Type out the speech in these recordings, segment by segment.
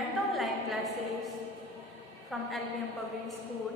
9th online classes from LPM Public School.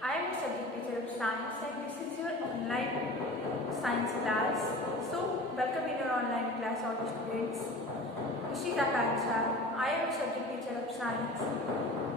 I am a subject teacher of science and this is your online science class. So, welcome in your online class all the students. Ishita Kancha, I am a subject teacher of science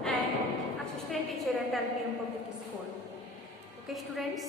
and assistant teacher at LPM Public School. Okay students,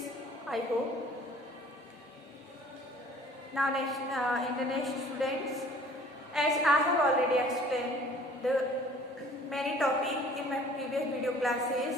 I hope. Now in the next students, as I have already explained the many topics in my previous video classes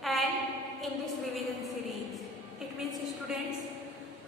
and in this revision series. It means students,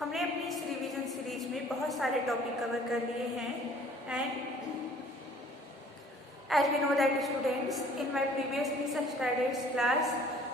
हमने अपनी इस revision series में बहुत सारे topic cover कर लिए हैं and as we know that students, in my previous Mission Studies class,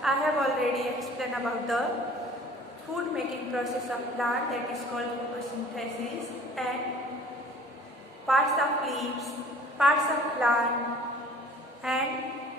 I have already explained about the food making process of plant that is called photosynthesis and parts of leaves, parts of plant and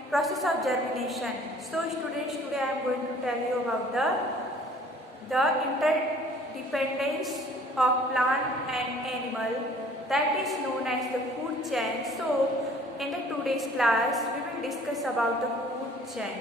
process of germination. So students, today I am going to tell you about the interdependence of plant and animal that is known as the food chain. So in the today's class we will discuss about the food chain.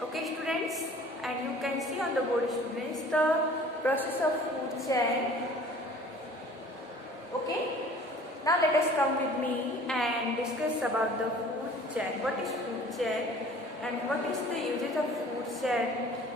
Okay students, and you can see on the board students the process of food chain. Okay, now let us come with me and discuss about the food chain. What is food chain and what is the usage of food chain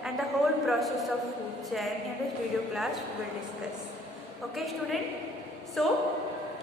and the whole process of food chain in this video class we will discuss. Okay student, so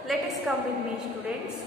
let us come with me students.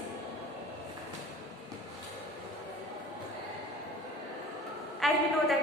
As we know that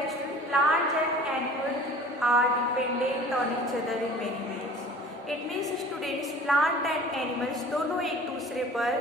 plants and animals are dependent on each other in many ways. It means students, plant and animals दोनों एक दूसरे पर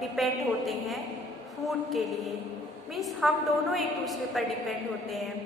depend होते हैं फूड के लिए. मीन्स हम दोनों एक दूसरे पर डिपेंड होते हैं.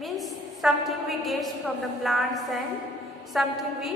Means something we gets from the plants and something we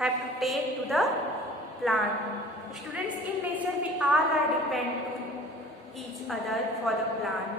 have to take to the plant. Students, in nature we all are depend to each other for the plant.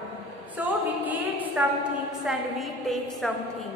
So we get some things and we take something.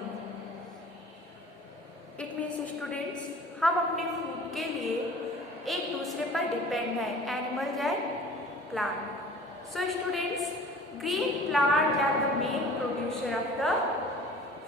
It means students, हम अपने फूड के लिए एक दूसरे पर डिपेंड है, animals and plant. So students, green plants are the main producer of the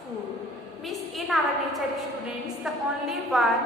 food. Means in our nature students, the only one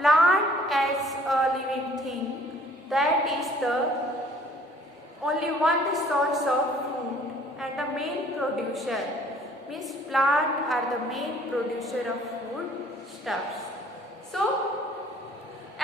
plant as a living thing, that is the only one the source of food and the main producer. Means plant are the main producer of food stuffs. So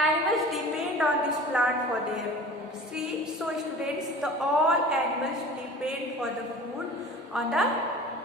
animals depend on this plant for their food. See, so students, the all animals depend for the food on the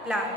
plant.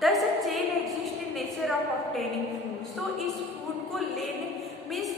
Thus a chain exists in nature of obtaining food. So इस food को लेने means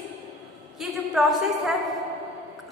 ये जो process है,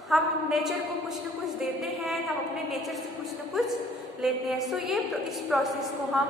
हम नेचर को कुछ न कुछ देते हैं, हम अपने नेचर से कुछ न कुछ लेते हैं. सो ये इस प्रोसेस को हम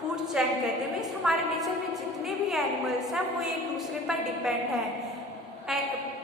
फूड चेन कहते हैं. मीन्स हमारे नेचर में जितने भी एनिमल्स हैं वो एक दूसरे पर डिपेंड हैं,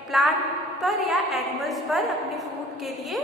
प्लांट पर या एनिमल्स पर अपने फूड के लिए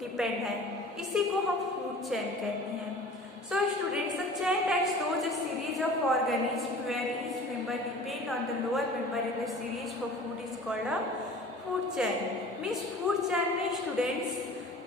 डिपेंड हैं. इसी को हम फूड चेन कहते हैं. So students, the chain that shows a series of organism where each member depend on the lower member in the series for food is called a food chain. Means food chain में students,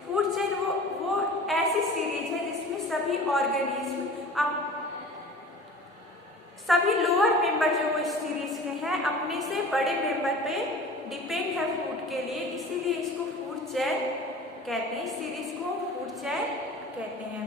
food chain वो ऐसी सीरीज है जिसमें सभी ऑर्गेनिज्म सभी lower member जो वो इस सीरीज के हैं अपने से बड़े मेंबर पे डिपेंड है फूड के लिए, इसीलिए इसको फूड चेन कहते हैं. सीरीज को फूड चेन कहते हैं.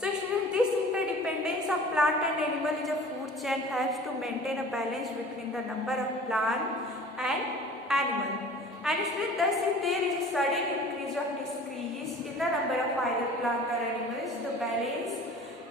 So student, this interdependence of plant and animal is a food chain helps to maintain a balance between the number of plant and animal. And thus if there is a sudden increase or decrease in the number of either plant or animals, the balance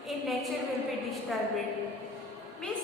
in nature will be disturbed. Means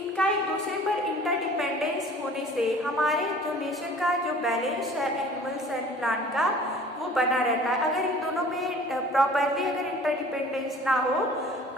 इनका एक दूसरे पर इंटरडिपेंडेंस होने से हमारे जो नेचर का जो बैलेंस है एनिमल्स एंड प्लांट का वो बना रहता है. अगर इन दोनों में प्रॉपरली अगर इंटरडिपेंडेंस ना हो,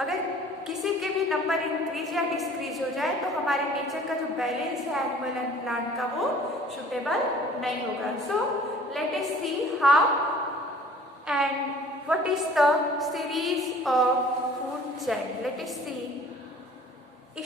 अगर किसी के भी नंबर इंक्रीज या डिक्रीज हो जाए तो हमारे नेचर का जो बैलेंस है एनिमल एंड प्लांट का वो सुटेबल नहीं होगा. So let us see how and what is the series of food chain. Let us see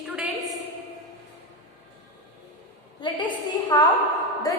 students, let us see how the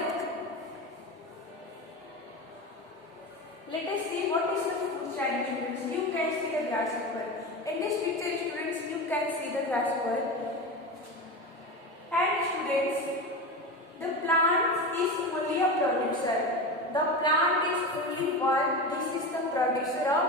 Let us see what is the food chain, students. You can see the grasshopper. In this picture, students, you can see the grasshopper. And students, the plant is only a producer. The plant is only one. This is the producer of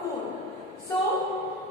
food. So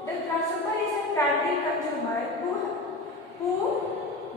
the grasshopper is a primary consumer who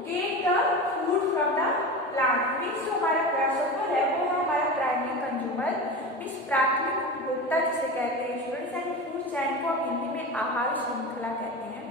get the food from the plant. Means जो हमारा grasshopper है वो हमारा primary consumer means प्राथमिक उपभोक्ता जिसे कहते हैं स्टूडेंट्स। एंड फूड चैन को हम हिंदी में आहार श्रृंखला कहते हैं।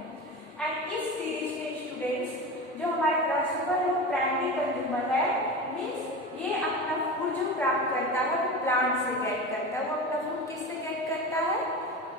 एंड इस सीरीज में स्टूडेंट्स जो हमारा grasshopper है वो प्राइमरी कंज्यूमर है मीन्स ये अपना फूड जो प्राप्त करता है वो प्लांट से गेट करता है। वो अपना फूड किससे गेट करता है?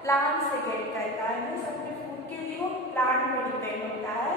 प्लांट से गेट करता है। मीन्स अपने फूड के लिए वो प्लांट पे डिपेंड होता है।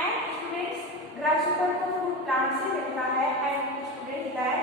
एंड स्टूडेंट्स ग्रासहोपर को फूड प्लांट से मिलता है। And student that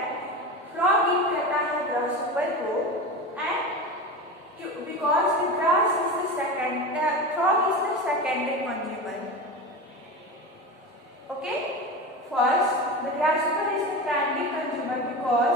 frog eat करता है ग्रासहोपर को and because the grass is the second frog is the secondary consumer. Okay, first the grasshopper is the primary consumer because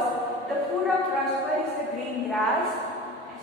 the food of grasshopper is the green grass.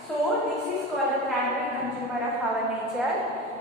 So this is called the primary consumer of our nature.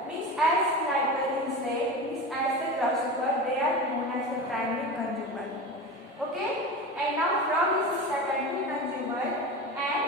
Means as Librarian said, means as the grasshopper, they are known as the primary consumer. Okay, and now frog is the secondary consumer, and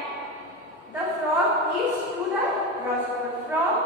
the frog eats to the grasshopper. Frog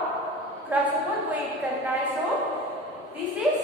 grasshopper को eat करता है, so this is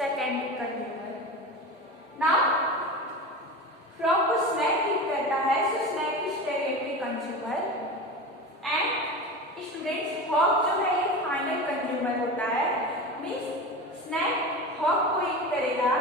secondary consumer. Now frog को snack eat करता है, so snack is tertiary consumer. And students hawk जो है ये final consumer होता है। मीन्स स्नैक हॉक को ईट करेगा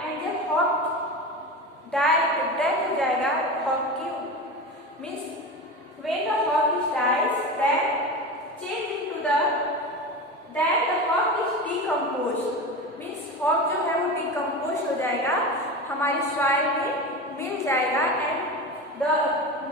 एंड जब हॉक डेथ हो जाएगा हॉक की means when the hawk is dies that change into the hawk is decomposed. Means hawk जो है वो डीकंपोज हो जाएगा, हमारी सॉइल में मिल जाएगा। एंड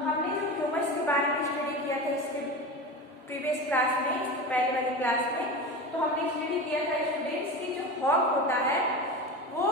हमने जो ह्यूमस के बारे में स्टडी किया था इसके प्रीवियस क्लास में, इसके पहले वाली क्लास में, तो हमने स्टडी किया था स्टूडेंट्स की जो हॉक होता है वो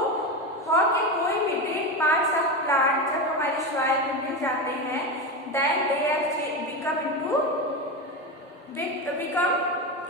हॉक के कोई भी डेड पार्ट्स ऑफ प्लांट जब हमारे सॉइल में मिल जाते हैं then they are become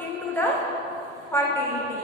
into the fertility.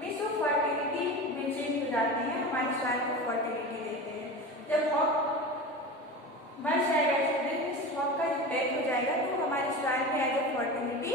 Means वो फर्टिलिटी में चेंज हो जाती है, हमारे सॉइल को फर्टिलिटी देते हैं। जब हॉक मर जाएगा स्टूडेंट, हॉक का डेथ हो जाएगा तो हमारे सॉइल में एज ए फर्टिलिटी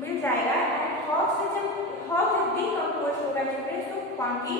मिल जाएगा। एंड हॉक से जब हॉक डीकंपोज होगा स्टूडेंट तो फंगी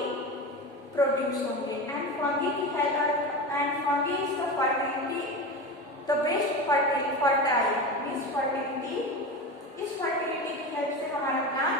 प्रोड्यूस होंगे। एंड फंगी की help and fungi is the fertility the best fertile means fertility. इस फर्टिलिटी की हेल्प से हमारा प्लांट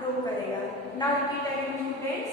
ग्रो करेगा। Now repeat again students,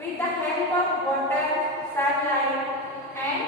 with the help of water, sunlight and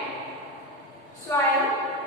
soil,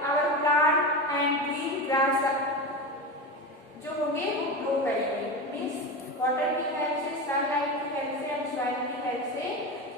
our plant and green grass जो होंगे वो ग्रो करेंगे। मीन्स वाटर की हेल्प से, सनलाइट की हेल्प से एंड सॉइल की हेल्प से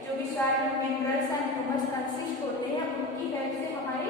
जो भी सॉइल में मिनरल्स एंड ह्यूमस कंसिस्ट होते हैं उनकी हेल्प से हमारे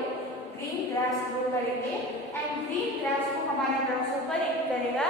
ग्रीन ग्रास ग्रो करेंगे। एंड ग्रीन ग्रास को हमारा ग्रासहोपर ईट करेगा।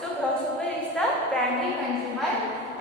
So grasshopper is the primary consumer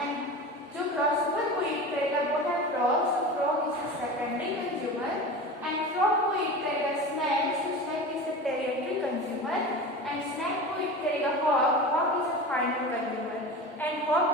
and जो ग्रासहोपर को ईट करेगा वो है frog. So frog is the secondary consumer and frog को ईट करेगा snake. So snake is the tertiary consumer and snake को ईट करेगा hawk. Hawk is the final consumer. And hawk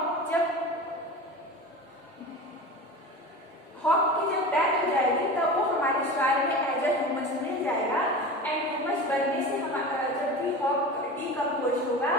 की जब डेथ हो जाएगी तब वो हमारे सॉइल में एज ए ह्यूमस मिल जाएगा। एंड ह्यूमस बनने से हमारा जब भी हॉक डीकंपोज होगा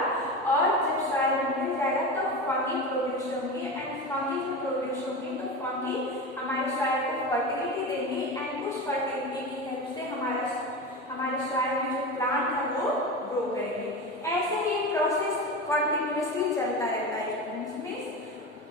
और जब सॉइल में मिल जाएगा तब फंगी प्रोड्यूस होंगी। एंड फंगी जो प्रोड्यूस होंगी तो फंगी हमारे सॉइल को फर्टिलिटी देंगी एंड उस फर्टिलिटी की हेल्प से हमारे सॉइल में जो प्लांट है वो ग्रो करेंगे। ऐसे ही प्रोसेस कंटिन्यूअसली चलता रहता है स्टूडेंट्स। मीन्स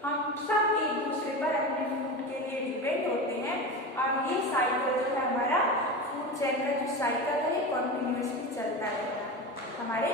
हम सब एक दूसरे पर अपने फूड के लिए डिपेंड होते हैं और ये साइकिल जो है हमारा फूड चेन का जो साइकिल है ये कंटिन्यूअसली चलता रहता है हमारे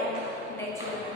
नेचर में।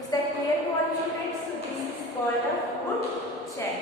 Is that clear to all students? This is called the food chain.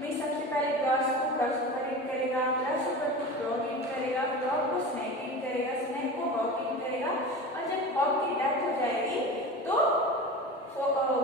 मैं सबसे पहले ग्रासहोपर ईट करेगा, ग्रासहोपर को फ्रॉग ईट करेगा, फ्रॉग को स्नैक ईट करेगा, स्नैक को हॉक ईट करेगा और जब हॉक की डेथ हो जाएगी तो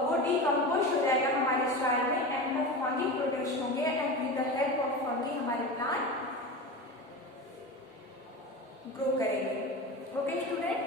वो डीकंपोज हो जाएगा हमारे सॉइल में एंड तब फंगी प्रोड्यूस होंगे and with the help of fungi हमारे प्लांट ग्रो करेंगे। Okay student,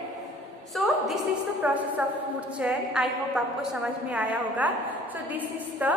so this is the process of food chain. I hope आपको समझ में आया होगा। So this is the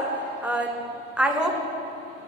I hope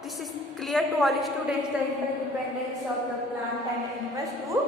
this is clear to all students the interdependence of the plant and animals to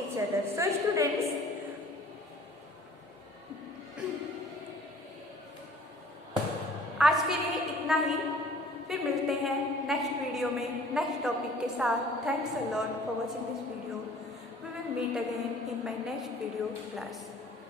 each other. So students, आज के लिए इतना ही। फिर मिलते हैं नेक्स्ट वीडियो में नेक्स्ट टॉपिक के साथ। Thanks a lot for watching this video. We will meet again in my next video class.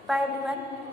Bye everyone.